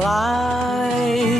Life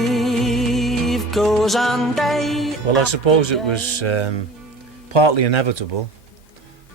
goes on day. Well, I suppose it was partly inevitable,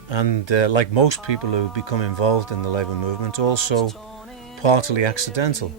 and like most people who become involved in the labour movement, also partly accidental.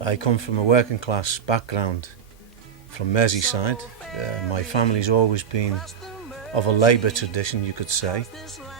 I come from a working class background from Merseyside. My family's always been of a Labour tradition, you could say.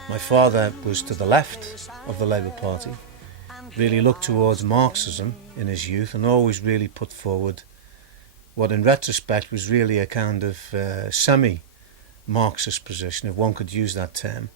My father was to the left of the Labour Party, really looked towards Marxism in his youth, and always really put forward what in retrospect was really a kind of semi-Marxist position, if one could use that term.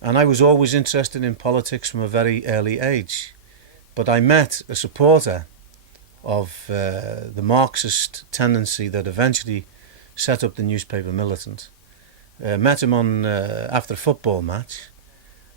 And I was always interested in politics from a very early age. But I met a supporter of the Marxist tendency that eventually set up the newspaper Militant. Met him on after a football match,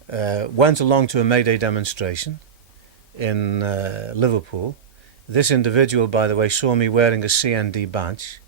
went along to a May Day demonstration in Liverpool. This individual, by the way, saw me wearing a CND badge.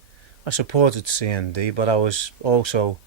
I supported CND, but I was also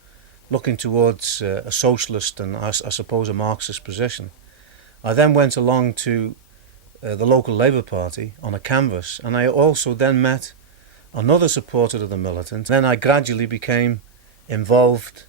looking towards a socialist and I suppose a Marxist position. I then went along to the local Labour Party on a canvass, and I also then met another supporter of the Militant. Then I gradually became involved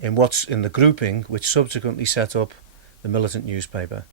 in the grouping which subsequently set up the Militant newspaper.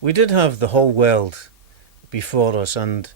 We did have the whole world before us, and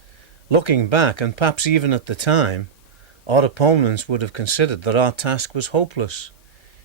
looking back, and perhaps even at the time, our opponents would have considered that our task was hopeless,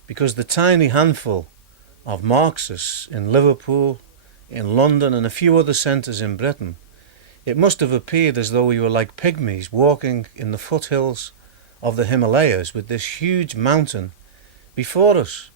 because the tiny handful of Marxists in Liverpool, in London and a few other centres in Britain, it must have appeared as though we were like pygmies walking in the foothills of the Himalayas with this huge mountain before us,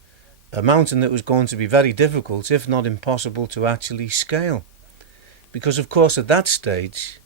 a mountain that was going to be very difficult, if not impossible, to actually scale. Because of course at that stage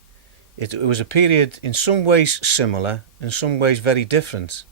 it was a period in some ways similar, in some ways very different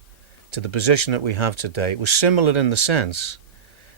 to the position that we have today. It was similar in the sense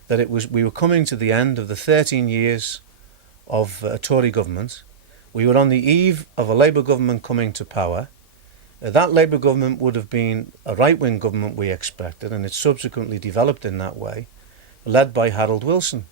that we were coming to the end of the 13 years of a Tory government. We were on the eve of a Labour government coming to power. That Labour government would have been a right-wing government, we expected, and it subsequently developed in that way, led by Harold Wilson.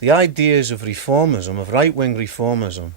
The ideas of reformism, of right-wing reformism,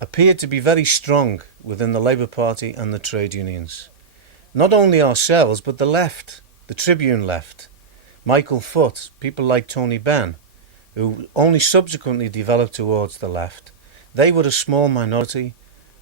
appeared to be very strong within the Labour Party and the trade unions. Not only ourselves, but the left, the Tribune left, Michael Foot, people like Tony Benn, who only subsequently developed towards the left. They were a small minority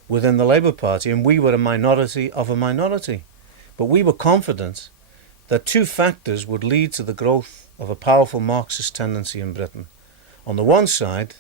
within the Labour Party, and we were a minority of a minority. But we were confident that two factors would lead to the growth of a powerful Marxist tendency in Britain. On the one side,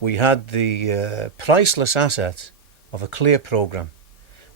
we had the priceless asset of a clear programme.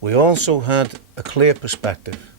We also had a clear perspective,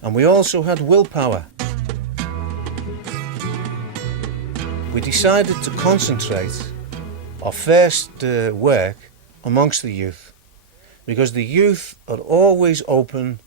and we also had willpower. We decided to concentrate our first work amongst the youth, because the youth are always open,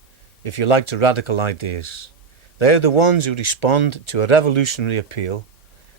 if you like, to radical ideas. They are the ones who respond to a revolutionary appeal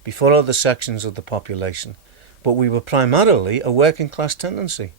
before other sections of the population. But we were primarily a working class tendency.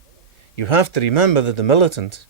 You have to remember that the Militant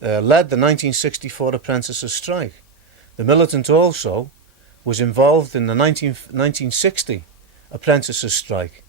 led the 1964 apprentices' strike. The Militant also was involved in the 1960 apprentices' strike.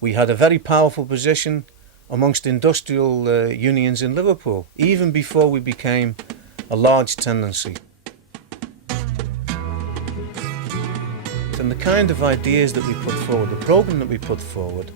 We had a very powerful position amongst industrial unions in Liverpool, even before we became a large tendency. And the kind of ideas that we put forward, the programme that we put forward,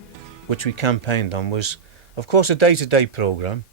which we campaigned on, was of course a day-to-day programme,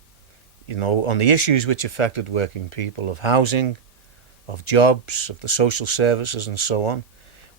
on the issues which affected working people, of housing, of jobs, of the social services and so on.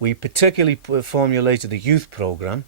We particularly formulated a youth programme,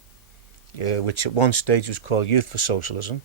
which at one stage was called Youth for Socialism,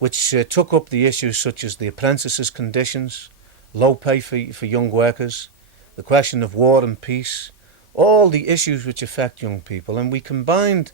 which took up the issues such as the apprentices' conditions, low pay for young workers, the question of war and peace, all the issues which affect young people. And we combined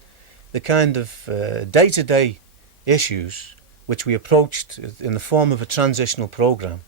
the kind of day-to-day issues which we approached in the form of a transitional programme,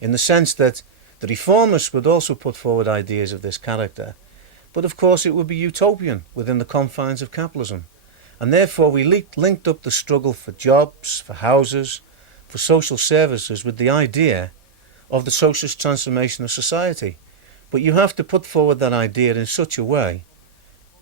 in the sense that the reformists would also put forward ideas of this character, but of course it would be utopian within the confines of capitalism. And therefore we linked up the struggle for jobs, for houses, for social services with the idea of the socialist transformation of society. But you have to put forward that idea in such a way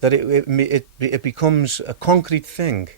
that it becomes a concrete thing,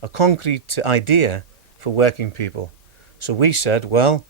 a concrete idea for working people. So we said, well,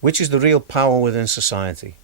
which is the real power within society?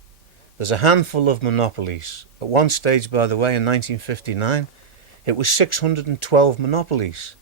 There's a handful of monopolies. At one stage, by the way, in 1959, it was 612 monopolies.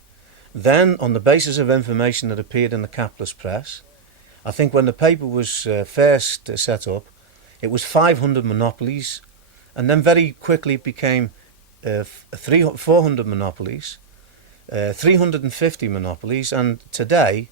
Then, on the basis of information that appeared in the capitalist press, I think when the paper was first set up, it was 500 monopolies, and then very quickly it became 400 monopolies, 350 monopolies, and today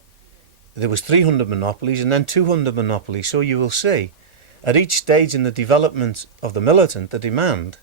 there was 300 monopolies and then 200 monopolies. So you will see, at each stage in the development of the militant, the demand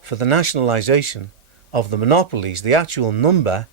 for the nationalisation of the monopolies, the actual number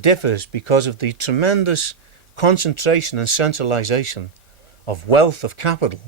differs because of the tremendous concentration and centralisation of wealth, of capital,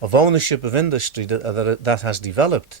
of ownership of industry that has developed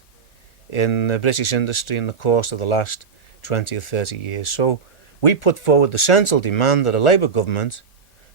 in British industry in the course of the last 20 or 30 years. So we put forward the central demand that a Labour government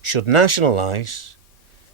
should nationalise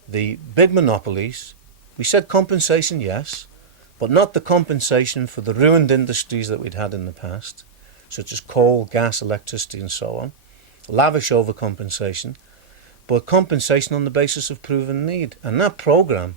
the big monopolies. We said compensation, yes, but not the compensation for the ruined industries that we'd had in the past, such as coal, gas, electricity and so on. Lavish overcompensation, but compensation on the basis of proven need. And that programme,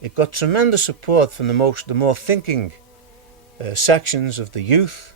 it got tremendous support from the more thinking sections of the youth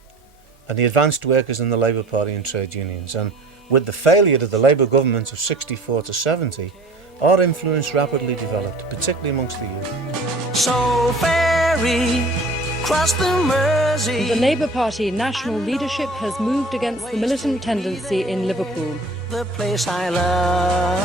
and the advanced workers in the Labour Party and trade unions. And with the failure of the Labour government of 64 to 70, our influence rapidly developed, particularly amongst the youth. So ferry, cross the Mersey. The Labour Party national leadership has moved against the militant tendency in Liverpool. The place I love.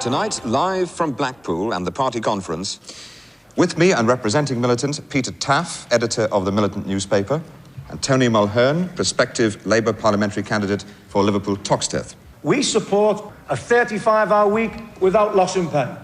Tonight, live from Blackpool and the party conference, with me and representing militants, Peter Taaffe, editor of the Militant newspaper, and Tony Mulhern, prospective Labour parliamentary candidate for Liverpool Toxteth. We support a 35-hour week without loss in pay,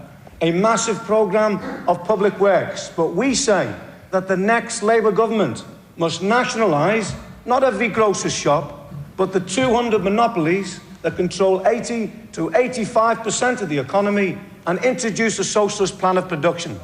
a massive programme of public works, but we say that the next Labour government must nationalise not every grocer's shop, but the 200 monopolies that control 80 to 85% of the economy and introduce a socialist plan of production.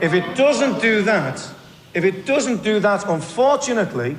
If it doesn't do that, unfortunately,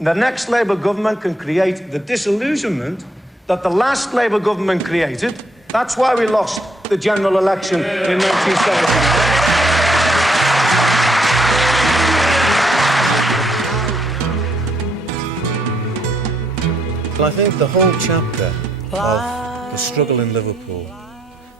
the next Labour government can create the disillusionment that the last Labour government created. That's why we lost the general election in 1970. Well, I think the whole chapter of the struggle in Liverpool,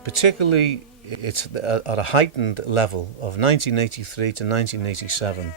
particularly it's at a heightened level of 1983 to 1987,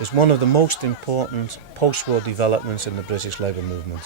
is one of the most important post-war developments in the British Labour movement.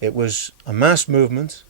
It was a mass movement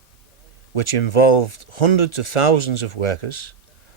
which involved hundreds of thousands of workers,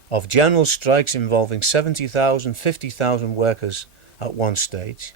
of general strikes involving 70,000, 50,000 workers at one stage.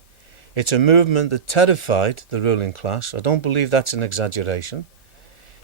It's a movement that terrified the ruling class. I don't believe that's an exaggeration.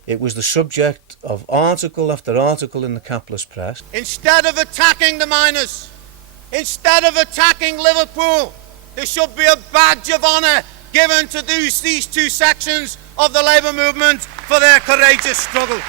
It was the subject of article after article in the capitalist press. Instead of attacking the miners, instead of attacking Liverpool, there should be a badge of honour given to these two sections of the Labour movement for their courageous struggle.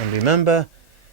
And remember,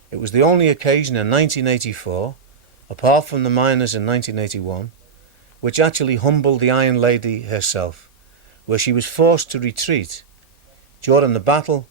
it was the only occasion in 1984, apart from the miners in 1981, which actually humbled the Iron Lady herself, where she was forced to retreat during the battle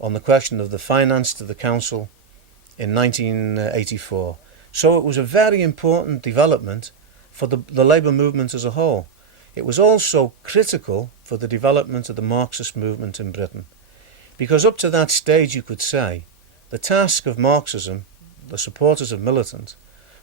on the question of the finance to the council in 1984. So it was a very important development for the Labour movement as a whole. It was also critical for the development of the Marxist movement in Britain, because up to that stage you could say the task of Marxism, the supporters of Militant,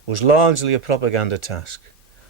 was largely a propaganda task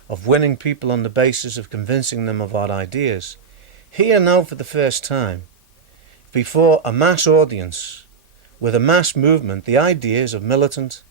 of winning people on the basis of convincing them of our ideas. Here now, for the first time, before a mass audience, with a mass movement, the ideas of Militant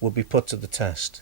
would be put to the test.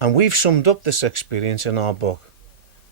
And we've summed up this experience in our book,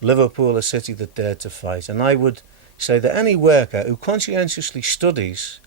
Liverpool, a City That Dared to Fight. And I would say that any worker who conscientiously studies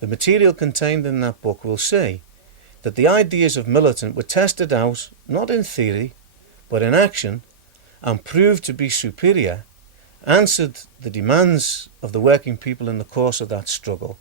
the material contained in that book will see that the ideas of Militant were tested out, not in theory, but in action, and proved to be superior, answered the demands of the working people in the course of that struggle,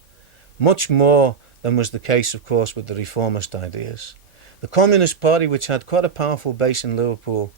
much more than was the case, of course, with the reformist ideas. The Communist Party, which had quite a powerful base in Liverpool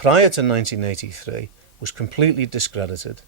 prior to 1983 was completely discredited,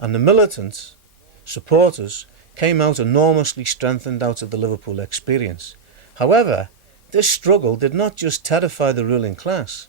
and the militant supporters came out enormously strengthened out of the Liverpool experience. However, this struggle did not just terrify the ruling class,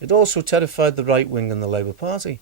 it also terrified the right wing and the Labour Party.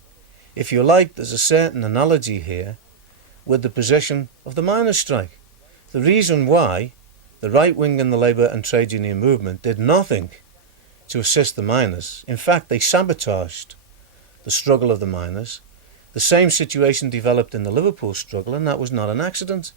If you like, there's a certain analogy here with the position of the miners' strike. The reason why the right wing and the Labour and trade union movement did nothing to assist the miners, in fact they sabotaged the struggle of the miners. The same situation developed in the Liverpool struggle, and that was not an accident.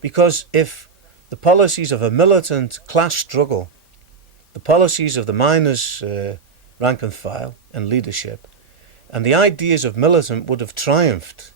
Because if the policies of a militant class struggle, the policies of the miners' rank and file and leadership, and the ideas of militant would have triumphed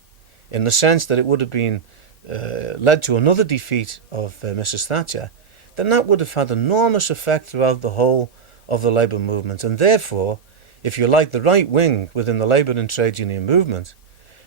in the sense that it would have been led to another defeat of Mrs. Thatcher, then that would have had enormous effect throughout the whole of the Labour movement. And therefore, if you like, the right wing within the Labour and trade union movement,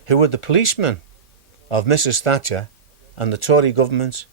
who were the policemen of Mrs. Thatcher and the Tory government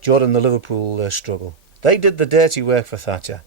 during the Liverpool struggle, they did the dirty work for Thatcher.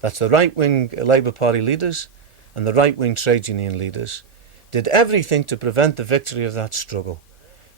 That's the right wing Labour Party leaders and the right wing trade union leaders did everything to prevent the victory of that struggle.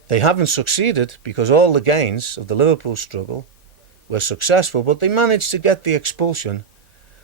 They haven't succeeded because all the gains of the Liverpool struggle were successful, but they managed to get the expulsion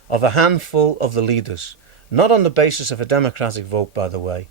of a handful of the leaders, not on the basis of a democratic vote, by the way,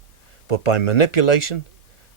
but by manipulation,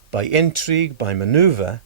by intrigue, by manoeuvre,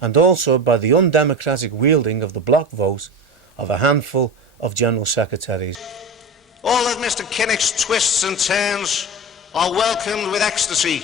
and also by the undemocratic wielding of the block vote of a handful of general secretaries. All of Mr. Kinnock's twists and turns are welcomed with ecstasy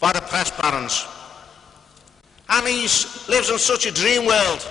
by the press barons. And he lives in such a dream world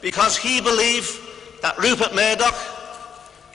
because he believes that Rupert Murdoch,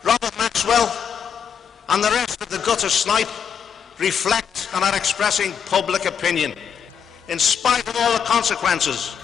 Robert Maxwell and the rest of the gutter snipe reflect and are expressing public opinion. In spite of all the consequences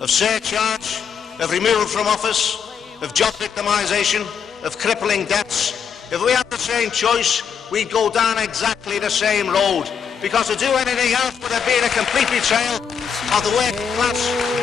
of surcharge, of removal from office, of job victimisation, of crippling debts, if we had the same choice, we'd go down exactly the same road. Because to do anything else would have been a complete betrayal of the working class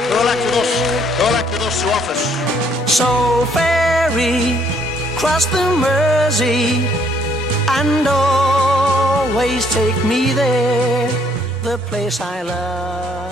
who elected us to office. So ferry, cross the Mersey, and always take me there, the place I love.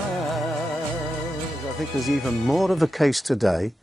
I think there's even more of a case today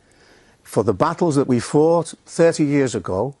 for the battles that we fought 30 years ago,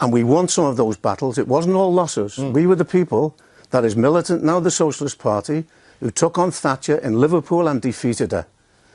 and we won some of those battles. It wasn't all losses. We were the people, that is Militant, now the Socialist Party, who took on Thatcher in Liverpool and defeated her.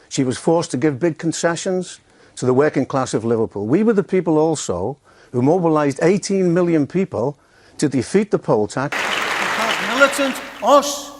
She was forced to give big concessions to the working class of Liverpool. We were the people also who mobilised 18 million people to defeat the poll tax. Because Militant, us,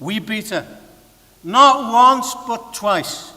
we beat her. Not once, but twice.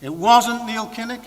It wasn't Neil Kinnock.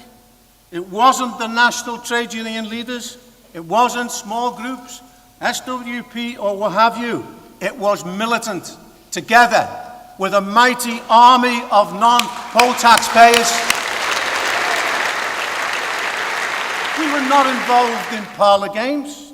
It wasn't the national trade union leaders. It wasn't small groups, SWP or what have you. It was Militant, together with a mighty army of non-poll taxpayers. We were not involved in parlour games.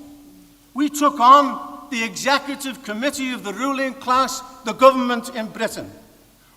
We took on the executive committee of the ruling class, the government in Britain.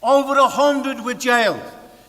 Over 100 were jailed.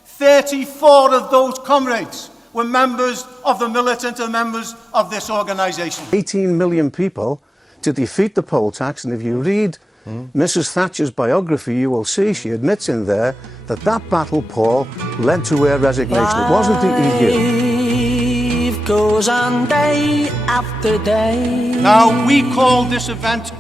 34 of those comrades were members of the Militant and members of this organisation. 18 million people to defeat the poll tax, and if you read Mrs. Thatcher's biography, you will see she admits in there that that battle, Paul, led to her resignation. It wasn't the EU. Life goes on day after day. Now, we call this event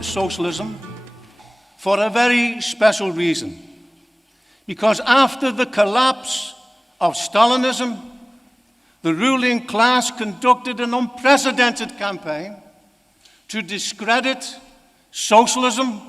Socialism for a very special reason. Because after the collapse of Stalinism, the ruling class conducted an unprecedented campaign to discredit socialism,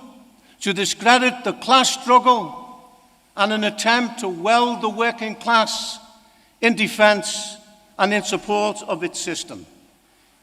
to discredit the class struggle, and an attempt to weld the working class in defence and in support of its system.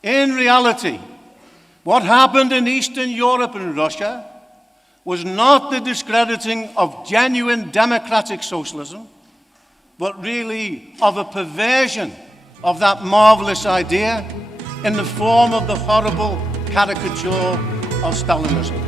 In reality, what happened in Eastern Europe and Russia was not the discrediting of genuine democratic socialism, but really of a perversion of that marvellous idea in the form of the horrible caricature of Stalinism.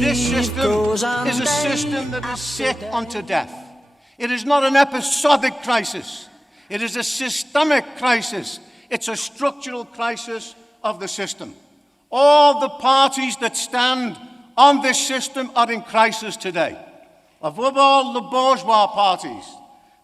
This system is a system that is sick unto death. It is not an episodic crisis. It is a systemic crisis. It's a structural crisis of the system. All the parties that stand on this system are in crisis today. Above all, the bourgeois parties,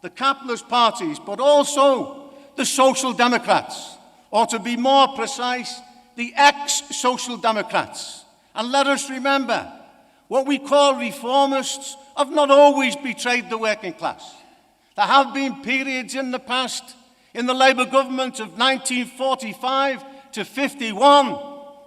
the capitalist parties, but also the Social Democrats, or to be more precise, the ex-Social Democrats. And let us remember, what we call reformists have not always betrayed the working class. There have been periods in the past, in the Labour government of 1945 to 51,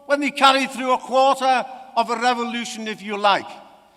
when they carried through a quarter of a revolution, if you like,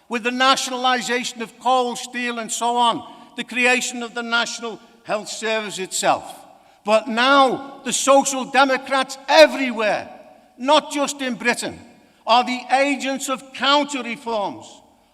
with the nationalisation of coal, steel and so on, the creation of the National Health Service itself. But now the Social Democrats everywhere, not just in Britain, are the agents of counter-reforms,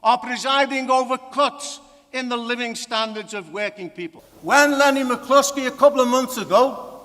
are presiding over cuts in the living standards of working people. When Lenny McCluskey a couple of months ago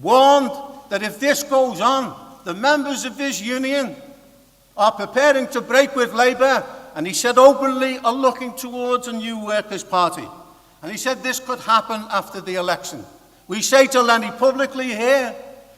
warned that if this goes on, the members of this union are preparing to break with Labour, and he said openly are looking towards a new Workers' Party. And he said this could happen after the election. We say to Lenny publicly here,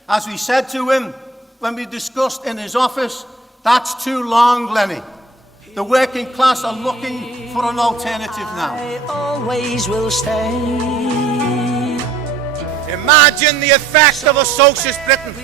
as we said to him when we discussed in his office, that's too long, Lenny. The working class are looking for an alternative now. I always will stay. Imagine the effect of a socialist Britain,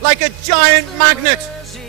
like a giant magnet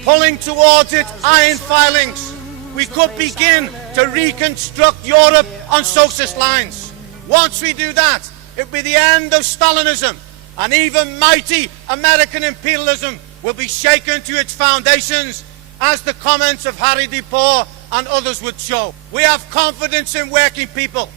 pulling towards it iron filings. We could begin to reconstruct Europe on socialist lines. Once we do that, it will be the end of Stalinism, and even mighty American imperialism will be shaken to its foundations, as the comments of Harry DePaul and others would show. We have confidence in working people,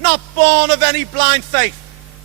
not born of any blind faith,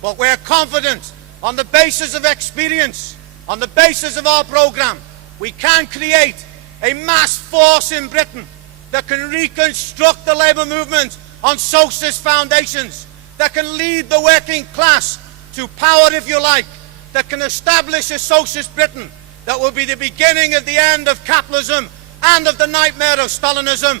but we're confident on the basis of experience, on the basis of our programme. We can create a mass force in Britain that can reconstruct the labour movement on socialist foundations, that can lead the working class to power, if you like, that can establish a socialist Britain that will be the beginning of the end of capitalism and of the nightmare of Stalinism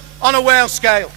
on a world scale.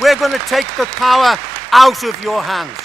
We're going to take the power out of your hands.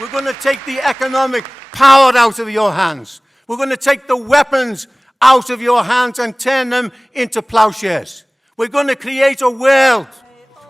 We're going to take the economic power out of your hands. We're going to take the weapons out of your hands and turn them into plowshares. We're going to create a world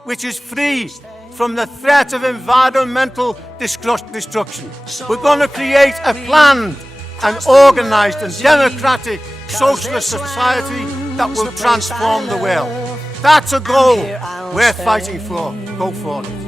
which is free from the threat of environmental destruction. We're going to create a planned and organised and democratic socialist society that will transform the world. That's a goal we're fighting for. Go for it. Here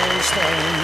I'll stay.